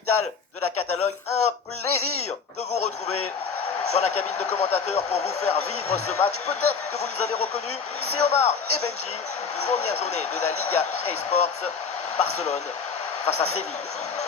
capitale de la Catalogne. Un plaisir de vous retrouver dans la cabine de commentateurs pour vous faire vivre ce match. Peut-être que vous nous avez reconnus, c'est Omar et Benji. Première journée de la Liga eSports, Barcelone face à Séville.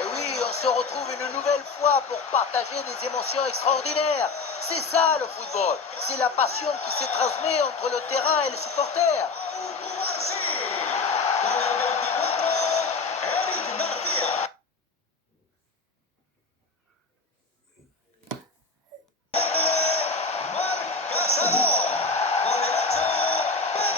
Et oui, on se retrouve une nouvelle fois pour partager des émotions extraordinaires. C'est ça le football, c'est la passion qui se transmet entre le terrain et les supporters.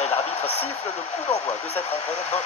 Et l'arbitre siffle le coup d'envoi de cette rencontre.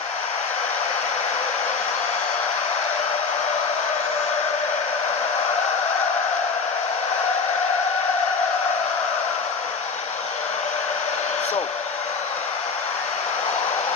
So.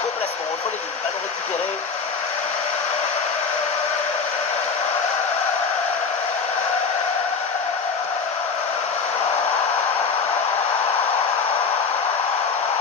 Replacement entre les lignes, ballon récupéré.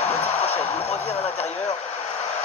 Petit crochet, il revient à l'intérieur.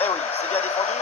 Eh oui, c'est bien défendu.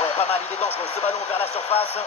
Ouais, pas mal, il est dangereux. Ce ballon vers la surface.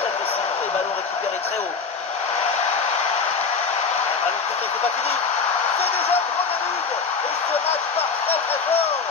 Très précis. Et ballon récupéré très haut. Un ballon peut-être c'est pas fini. C'est déjà le premier but. Et ce match part très très fort.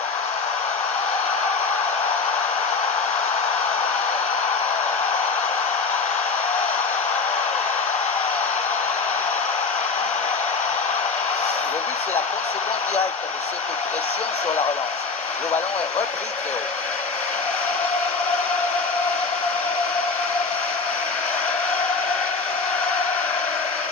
Le but, c'est la conséquence directe de cette pression sur la relance. Le ballon est repris très haut.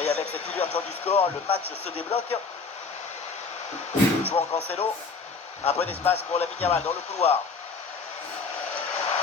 Et avec cette ouverture du score, le match se débloque. João Cancelo. Un peu d'espace pour Lamine Yamal dans le couloir.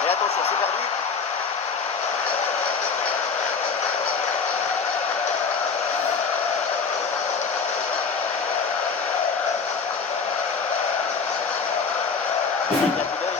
Et attention, c'est perdu. Il y a coup d'œil.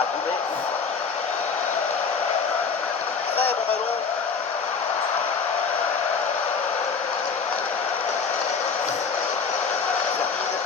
Agoubé. Très bon ballon. Termine.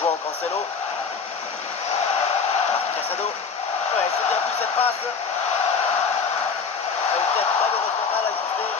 João Cancelo. Casado. Ouais, c'est bien vu cette passe. Elle était malheureusement mal ajustée.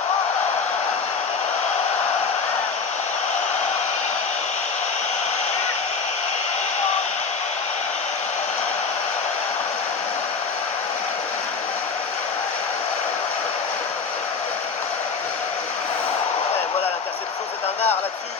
Et voilà l'interception, c'est un art là-dessus.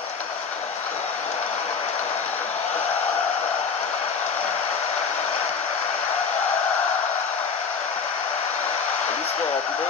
Lucien Agoubé.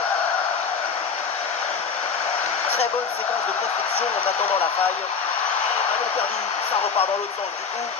Très bonne séquence de construction en attendant la faille. Ballon perdu, ça repart dans l'autre sens du coup.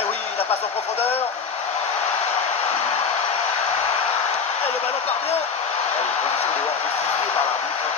Et oui, la passe en profondeur. Et le ballon part bien. Et une position de hors de sifflée par l'arbitre.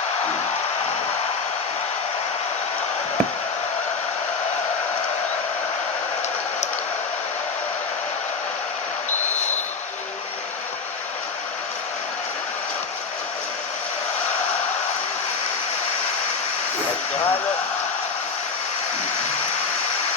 La libérale.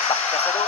Marc Casado.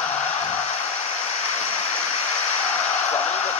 Termine.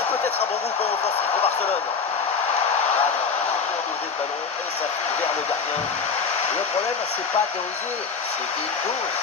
Et peut-être un bon mouvement offensif pour Barcelone. Ah non, il a dosé le ballon et ça file vers le gardien. Le problème, c'est pas d'oser, c'est des doses.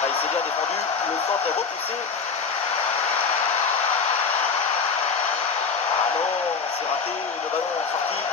Ah, il s'est bien défendu, le centre est repoussé. c'est raté, le ballon en sortie.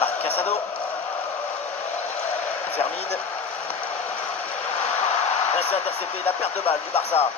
Marc Casado. Fermine. Là, c'est intercepté, la perte de balle du Barça.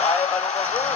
Ouais, ballon dangereux.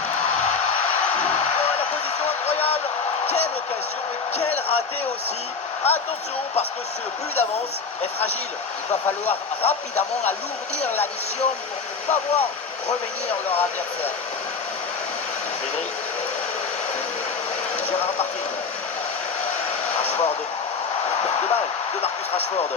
Oh, la position incroyable. Quelle occasion et quel raté aussi. Attention, parce que ce but d'avance est fragile. Il va falloir rapidement alourdir la mission pour ne pas voir revenir leur adversaire. Pedri. Gérard Martin. Rashford. Perte de balle de Marcus Rashford.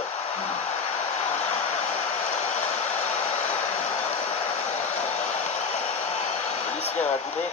Lucien Agoumé.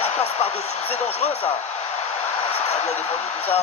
Ça passe par-dessus. C'est dangereux, ça. C'est très bien défendu, tout ça.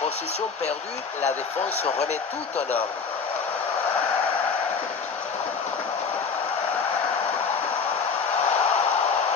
Position perdue, la défense se remet tout en ordre.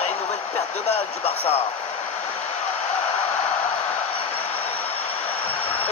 Et une nouvelle perte de balle du Barça.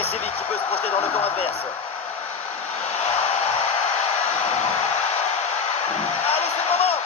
Et c'est lui qui peut se projeter dans le camp adverse. Allez, c'est le moment.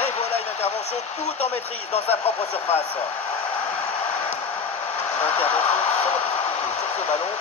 Et voilà une intervention tout en maîtrise dans sa propre surface. Intervention sans difficulté sur ce ballon.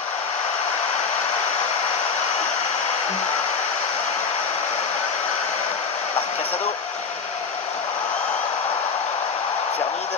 Marc Casado. Fermine.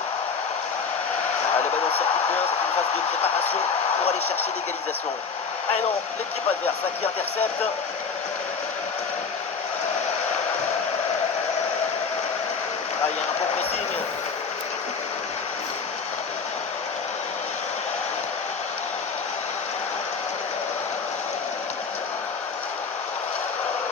Ah, le ballon circule bien, c'est une phase de préparation pour aller chercher l'égalisation. Ah non, l'équipe adverse là, qui intercepte. Ah, il y a un bon pressing.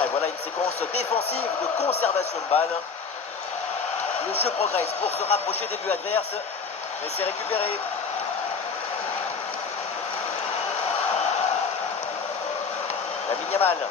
Et voilà une séquence défensive de conservation de balle. Le jeu progresse pour se rapprocher des buts adverses. Mais c'est récupéré. Lamine Yamal.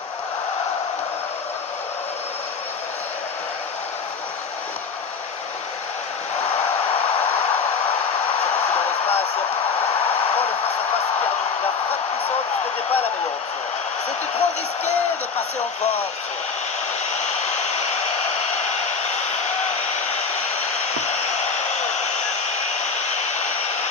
C'est dans l'espace. Oh, le face-à-face perdu. La frappe puissante, ce n'était pas la meilleure option. C'était trop risqué de passer en force.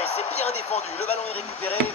Et c'est bien défendu. Le ballon est récupéré.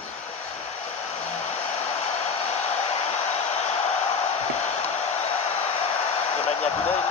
Nemanja Gounaï.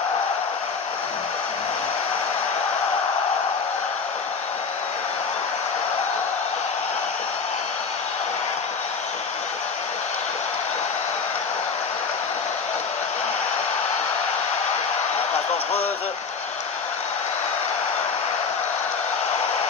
La passe dangereuse.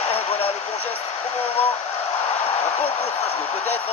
Et voilà le bon geste au bon moment. Un bon contre à jouer peut-être.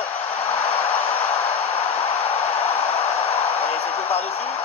Et c'est joué par-dessus.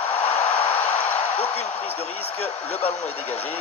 Aucune prise de risque. Le ballon est dégagé.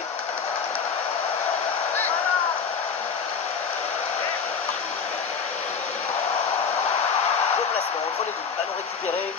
Bon placement entre les lignes. Ballon récupéré.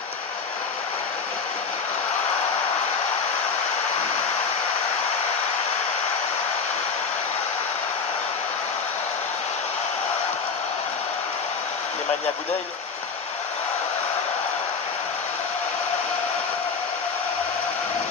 Nemanja Gounaï.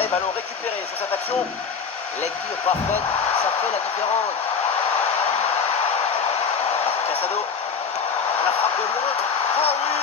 Et ballon récupéré sur cette action. Lecture parfaite, ça fait la différence. Marc Casado. La frappe de loin. Ah oui,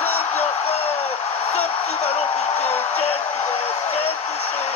c'est bien fait. Ce petit ballon piqué. Quelle finesse, quel toucher,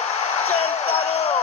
quel talent.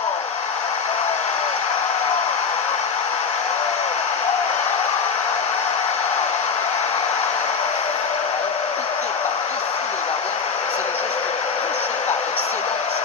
Piqué par-dessus le gardien, c'est le geste touché par excellence.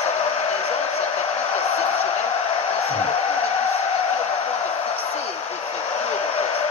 Ça demande une aisance et une technique exceptionnelle, mais aussi beaucoup de lucidité au moment de fixer et d'effectuer le geste.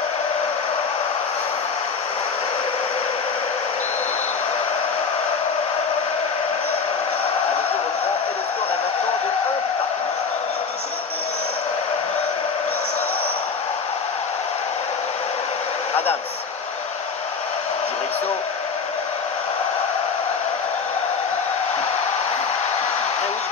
Ah, le jeu reprend et le score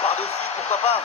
par-dessus, pourquoi pas.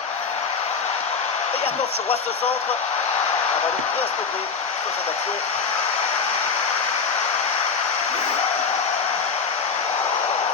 Et attention à ce centre. Un ballon bien stoppé sur cette action.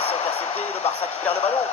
C'est intercepté, le Barça qui perd le ballon.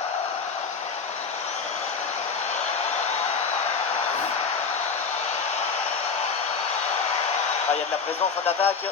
Ah, il y a de la présence en attaque.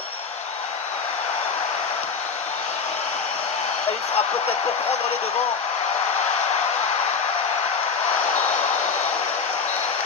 Et il sera peut-être pour prendre les devants.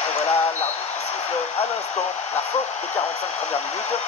Et voilà, l'arbitre qui siffle à l'instant la fin des 45 premières minutes.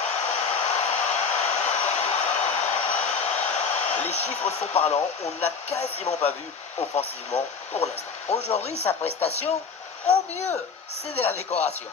Les chiffres sont parlants, on n'a quasiment pas vu offensivement pour l'instant. Aujourd'hui, sa prestation, au mieux, c'est de la décoration.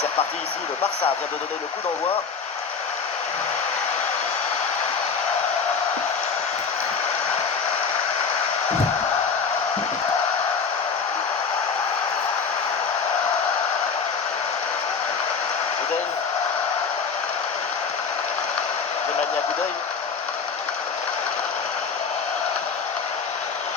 C'est reparti ici, le Barça vient de donner le coup d'envoi. Goudet. Nemanja Goudet.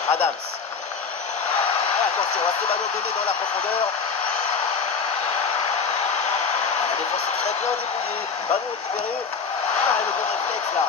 Adams. Et attention à ce ballon donné dans la profondeur. La défense est très bien débrouillée. Ballon récupéré. Ah, le bon réflexe là.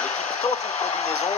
L'équipe tente une combinaison.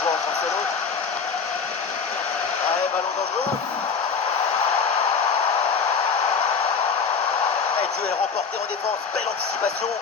João Cancelo. Allez, ballon dangereux. Et duel remporté en défense. Belle anticipation.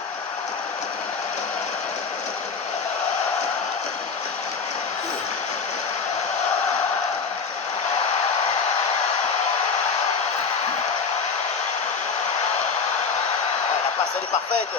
Ah, la passe, elle est parfaite.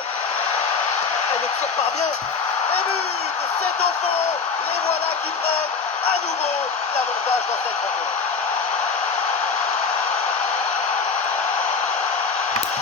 Elle ne tire pas bien. Et but, c'est au fond. Les voilà qui prennent à nouveau l'avantage dans cette rencontre.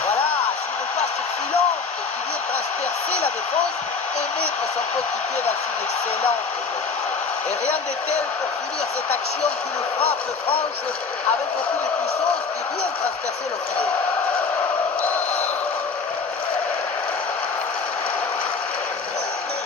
Voilà, c'est une passe filante qui vient transpercer la défense et mettre son coéquipier dans une excellente position. Et rien de tel pour finir cette action qu'une frappe franche avec beaucoup de puissance qui vient transpercer le filet.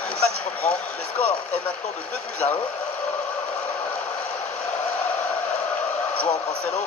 Le match reprend. Le score est maintenant de 2-1. João Cancelo.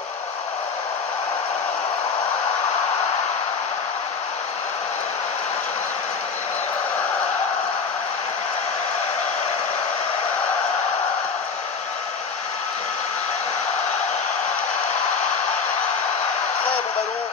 Très bon ballon.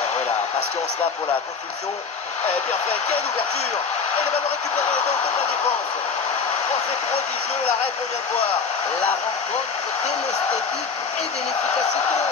Et voilà, patience là pour la construction. Et bien fait, quelle ouverture. Et le ballon récupéré dans toute la défense. Oh, c'est prodigieux l'arrêt qu'on vient de voir. La rencontre de l'esthétique et de l'efficacité.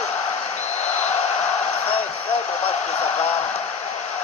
Très bon match de sa part.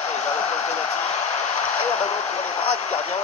Et il va le point de penalty. Et un ballon pour les bras du gardien.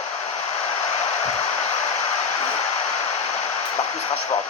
Marcus Rashford.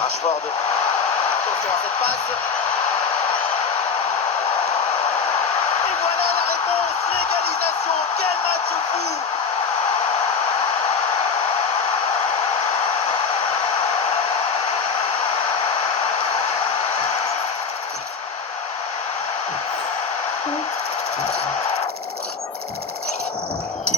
Rashford. Attention à cette passe. Et voilà la réponse. L'égalisation. Quel match fou.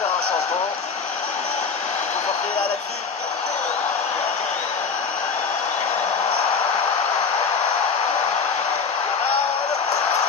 faire un changement. Il faut porter là-dessus.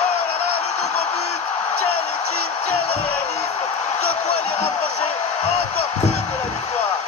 Oh là là, le nouveau but! Quelle équipe, quel réalisme! De quoi les rapprocher encore plus de la victoire!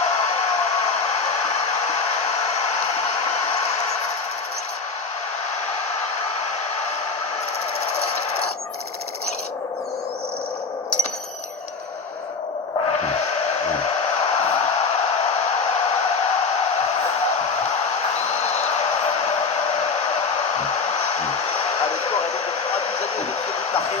Ah, le score est donc de 3 buts à 2 avec ce but marqué.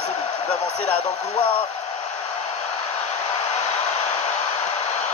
C'est lui qui peut avancer là dans le couloir.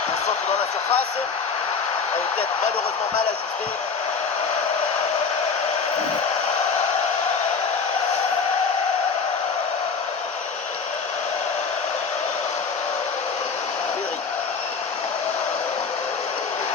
Un centre dans la surface. Elle est peut-être malheureusement mal ajustée. Pedri.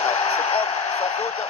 Ouais, c'est propre, sans faute.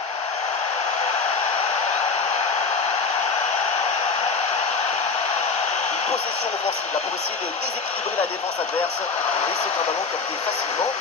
Une possession offensive là pour essayer de déséquilibrer la défense adverse. Et c'est un ballon capté facilement.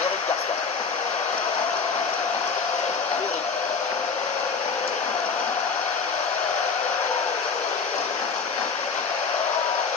Eric Garcia. Pedri.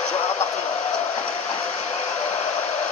Gérard Martin.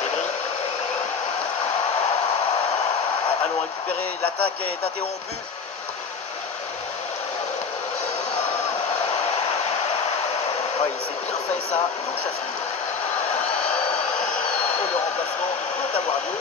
Pedri. Allons récupérer, l'attaque est interrompue. Ouais, il s'est bien fait ça, touche à suivre. Et le remplacement peut avoir lieu.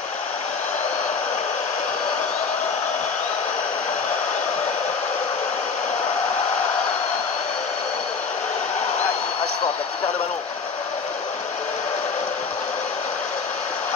Rashford là, qui perd le ballon.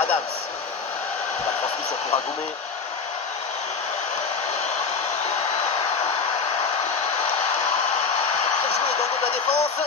Adams. La transmission pour Agoumé. Bien joué dans le dos de la défense.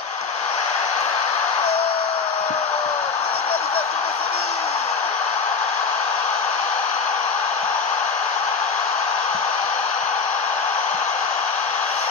L'égalisation de Séville.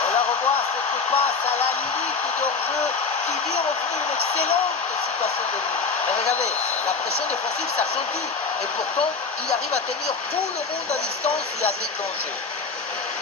On la revoit, cette passe à la limite de hors-jeu qui vient offrir une excellente situation de but. Et regardez, la pression défensive s'accentue et pourtant il arrive à tenir tout le monde à distance et à déclencher.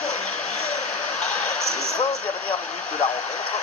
Les 20 dernières minutes de la rencontre.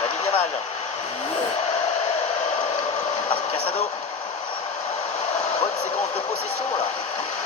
Lamine Yamal. Marc Casado. Bonne séquence de possession là.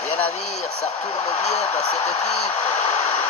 Rien à dire, ça tourne bien dans cette équipe.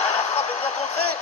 Ah, la frappe est bien contrée.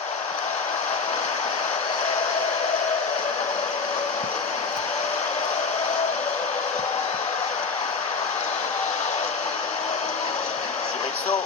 Cibrizzo.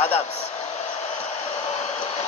Adams.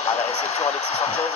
À la réception, Alexis Sanchez.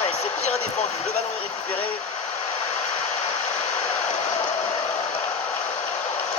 Ouais, c'est bien défendu. Le ballon est récupéré.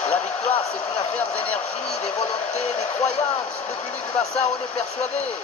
La victoire, c'est une affaire d'énergie, de volonté, de croyance. Le public du Barça, on est persuadé.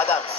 Adams.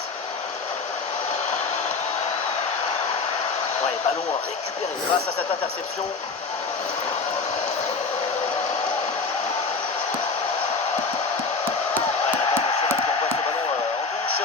Ouais, ballon récupéré grâce à cette interception. Ouais, l'international qui envoie ce ballon en touche.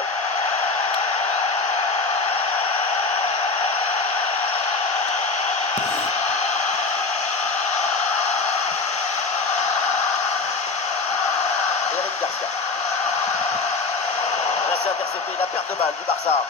Eric Garcia. Là, c'est intercepté, la perte de balle du Barça.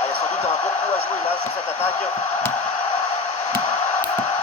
Ah, il y a sans doute un bon coup à jouer là sur cette attaque.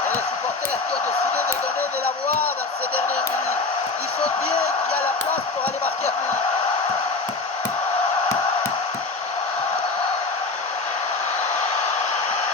Et les supporters qui ont décidé de donner de la voix dans ces dernières minutes, ils sentent bien qu'il y a la place pour aller marquer à plus.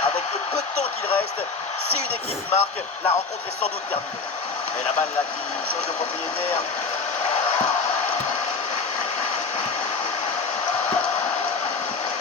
Avec le peu de temps qu'il reste, si une équipe marque, la rencontre est sans doute terminée. Et la balle là qui change de propriétaire.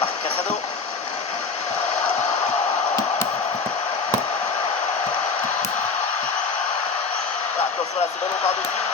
Marc Casado. Ah, attention là, ce ballon par-dessus.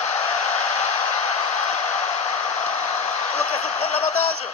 rouge.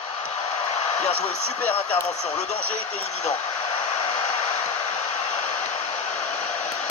Bien joué, super intervention. Le danger était imminent.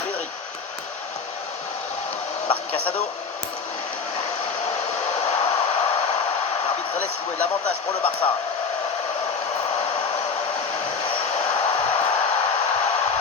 Pedri. Marc Casado. L'arbitre laisse jouer l'avantage pour le Barça.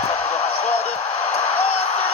Centre de Rashford. Oh, c'est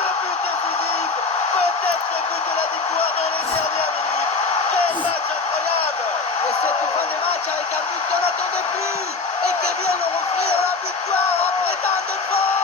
le but décisif. Peut-être le but de la victoire dans les dernières minutes. Quel match incroyable. Et c'est une fin de match avec un but qu'on n'attendait plus et qui vient leur offrir la victoire après tant d'efforts.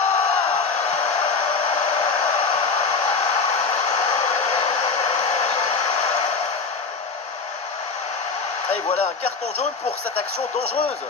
Et voilà un carton jaune pour cette action dangereuse.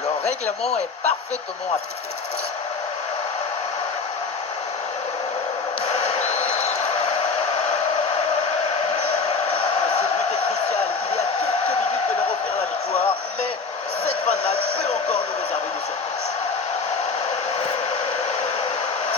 Le règlement est parfaitement appliqué. Ce but est crucial. Il est à quelques minutes de leur offrir la victoire, mais cette fin de match peut encore nous réserver des surprises.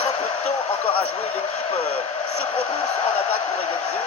Très peu de temps encore à jouer. L'équipe se propulse en attaque pour égaliser.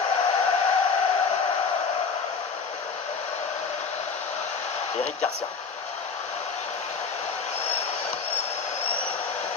Eric Garcia.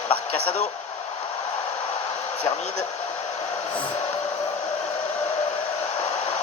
Marc Casado. Termine.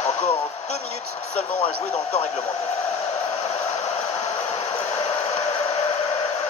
Encore 2 minutes seulement à jouer dans le temps réglementaire.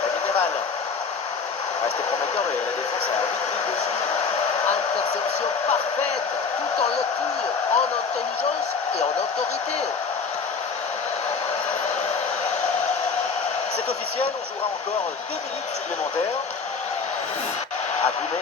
Lamine Yamal. C'était prometteur, mais la défense a vite pris dessus. Interception parfaite, tout en lecture, en intelligence et en autorité. C'est officiel, on jouera encore 2 minutes supplémentaires. Agoumé.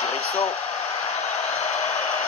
Dirisso.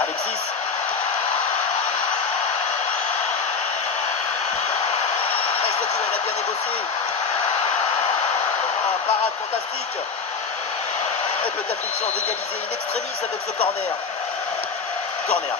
Alexis. Et ce duel a bien négocié. Un parade fantastique. Et peut-être une chance d'égaliser in extremis avec ce corner. Corner.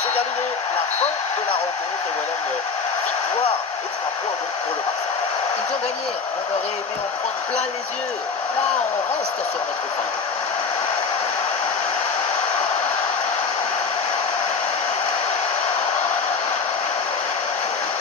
C'est terminé, la fin de la rencontre et voilà une victoire et 3 points donc pour le Barça. Ils ont gagné, on aurait aimé en prendre plein les yeux. Là, on reste sur notre fin.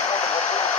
On se rend compte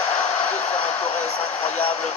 de Ferran Torres incroyable.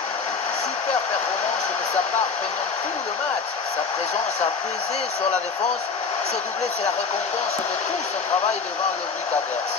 Super performance de sa part pendant tout le match. Sa présence a pesé sur la défense. Ce doublé, c'est la récompense de tout son travail devant le but adverse.